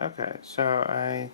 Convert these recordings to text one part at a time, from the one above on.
Okay, so I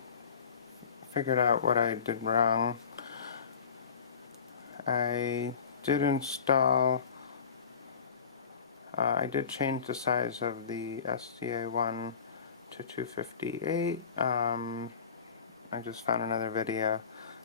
figured out what I did wrong. I did install, I did change the size of the SDA1 to 258. I just found another video.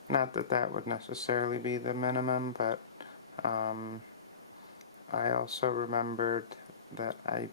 Not that that would necessarily be the minimum, but I also remembered that I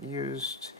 used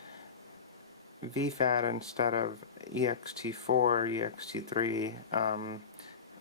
vFAT instead of ext4 or ext3.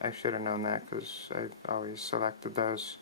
I should have known that because I've always selected those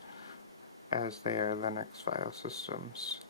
as they are Linux file systems.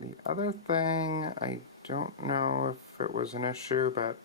The other thing, I don't know if it was an issue, but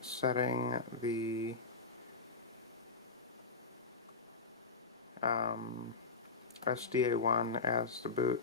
setting the SDA1 as the boot,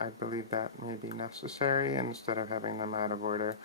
I believe that may be necessary instead of having them out of order,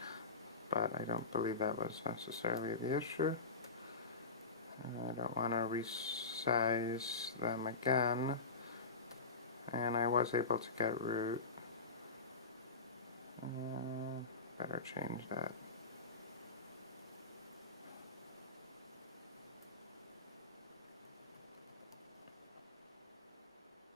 but I don't believe that was necessarily the issue. I don't want to resize them again, and I was able to get root. Better change that.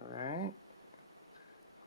Alright,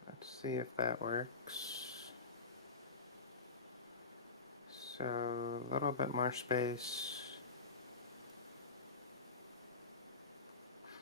let's see if that works. So, a little bit more space,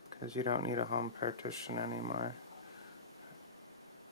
because you don't need a home partition anymore,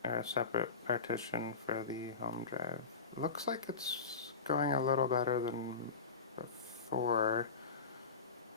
or a separate partition for the home drive. Looks like it's going a little better than before,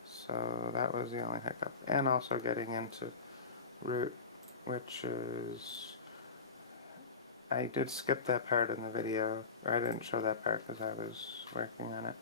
so that was the only hiccup. And also getting into root, which is, I did skip that part in the video, or I didn't show that part because I was working on it.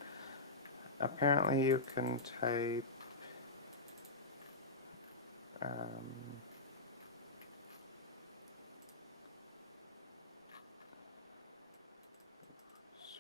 Apparently you can type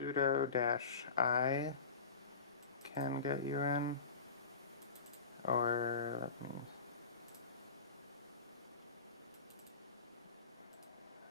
sudo-I can get you in, or let me,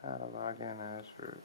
how to log in as root.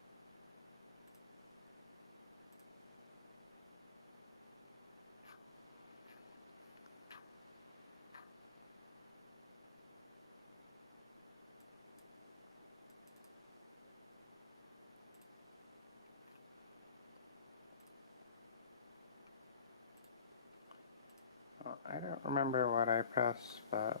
Well, I don't remember what I pressed, but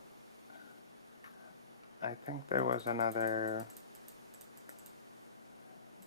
I think there was another,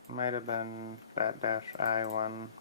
might have been that -I one.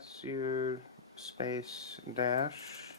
su space dash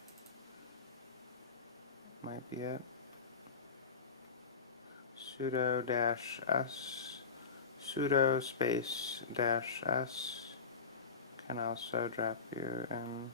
might be it. Sudo dash s, sudo space dash s can also drop you in.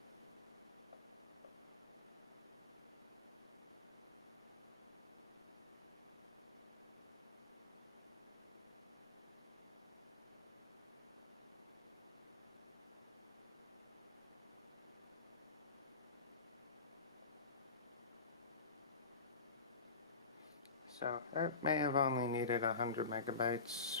So it may have only needed 100 megabytes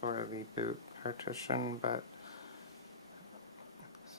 for the boot partition, but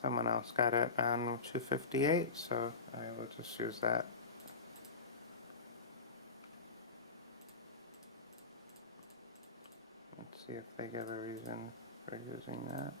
someone else got it on 258, so I will just use that. Let's see if they give a reason for using that.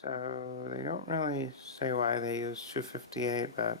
So they don't really say why they use 258, but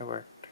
it worked.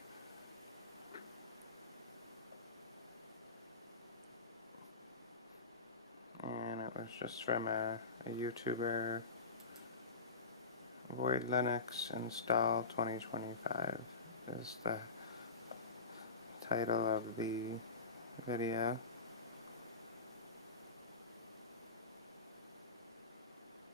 And it was just from a YouTuber, Void Linux install 2025 is the title of the video.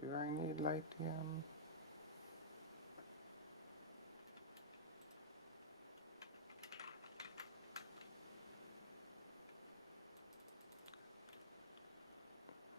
Do I need Lithium?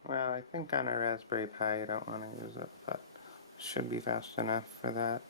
Well, I think on a Raspberry Pi you don't want to use it, but it should be fast enough for that.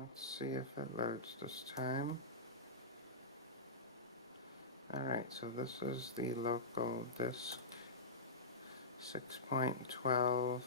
Let's see if it loads this time. Alright, so this is the local disk 6.12.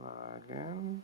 Login.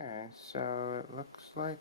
Okay, so it looks like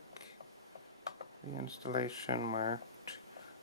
the installation worked.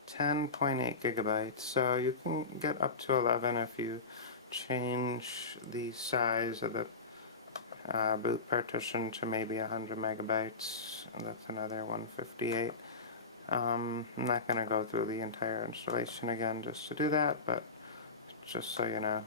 10.8 gigabytes, so you can get up to 11 if you change the size of the boot partition to maybe 100 megabytes. That's another 158. I'm not going to go through the entire installation again just to do that, but just so you know.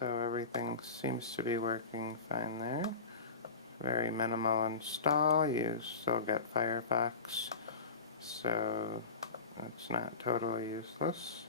So everything seems to be working fine there. Very minimal install. You still get Firefox, so it's not totally useless.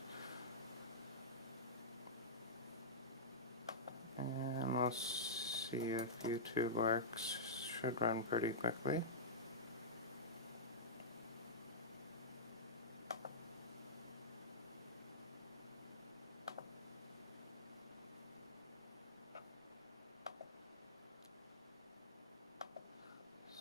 And we'll see if YouTube works. Should run pretty quickly.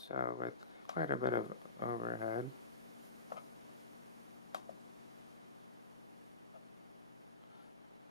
So with quite a bit of overhead,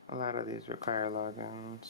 a lot of these require logins.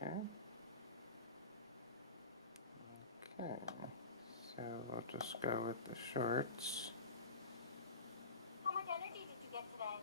Okay. Okay. So we'll just go with the shorts. How much energy did you get today?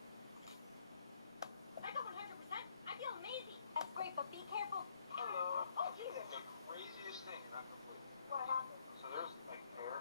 I got 100%. I feel amazing. That's great, but be careful. Hello. Oh, Jesus. The craziest thing, not completely. What happened? So there's like air.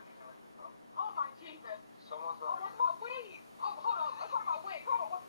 Oh, my Jesus. Someone's Oh, that's my wig. Oh, hold on. Let's talk about wig. Hold on.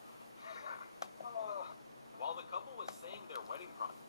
While the couple was saying their wedding promises,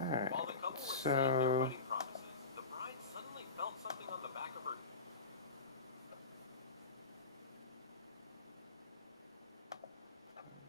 Alright, the so bride suddenly felt something on the back of her.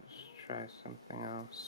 let's try something else.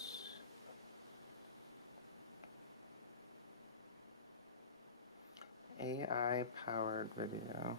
AI powered video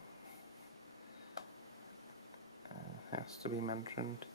has to be mentioned.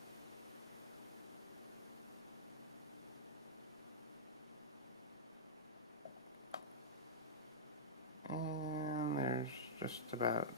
And there's just about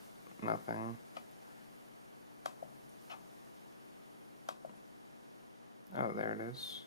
nothing. Oh, there it is.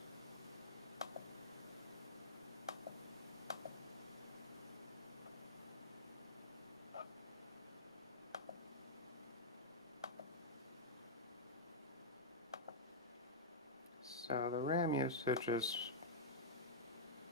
So the RAM usage is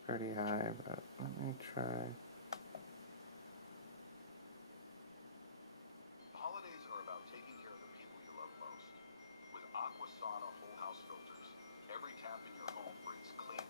pretty high, but let me try. Holidays are about taking care of the people you love most. With Aquasana whole house filters, every tap in your home brings clean.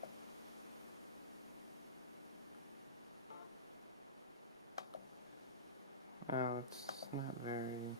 Well, it's not very,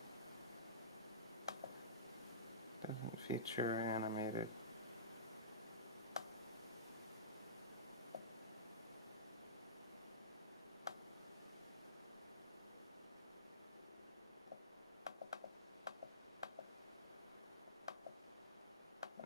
doesn't feature animated.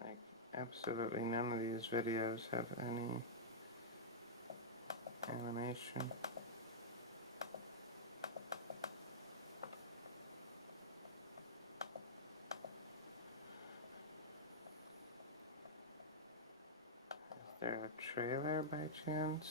Like, absolutely none of these videos have any animation. Is there a trailer by chance?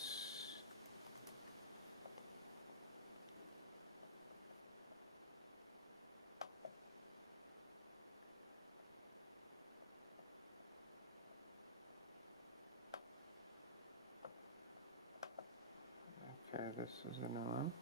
Okay, this is a new one.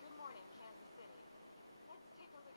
Good morning, Kansas City. Let's take a look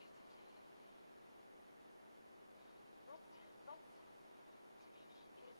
at something. Let's take this.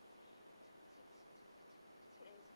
Today's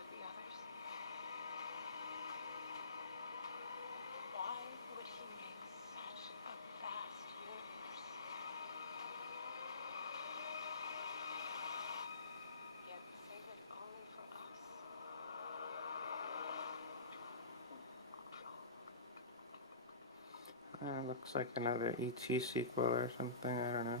Looks like another ET sequel or something, I don't know.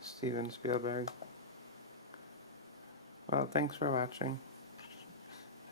Steven Spielberg. Well, thanks for watching.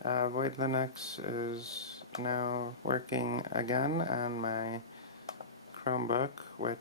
Void Linux is now working again on my Chromebook with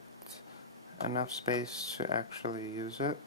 enough space to actually use it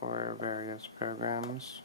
for various programs.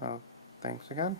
Well, thanks again.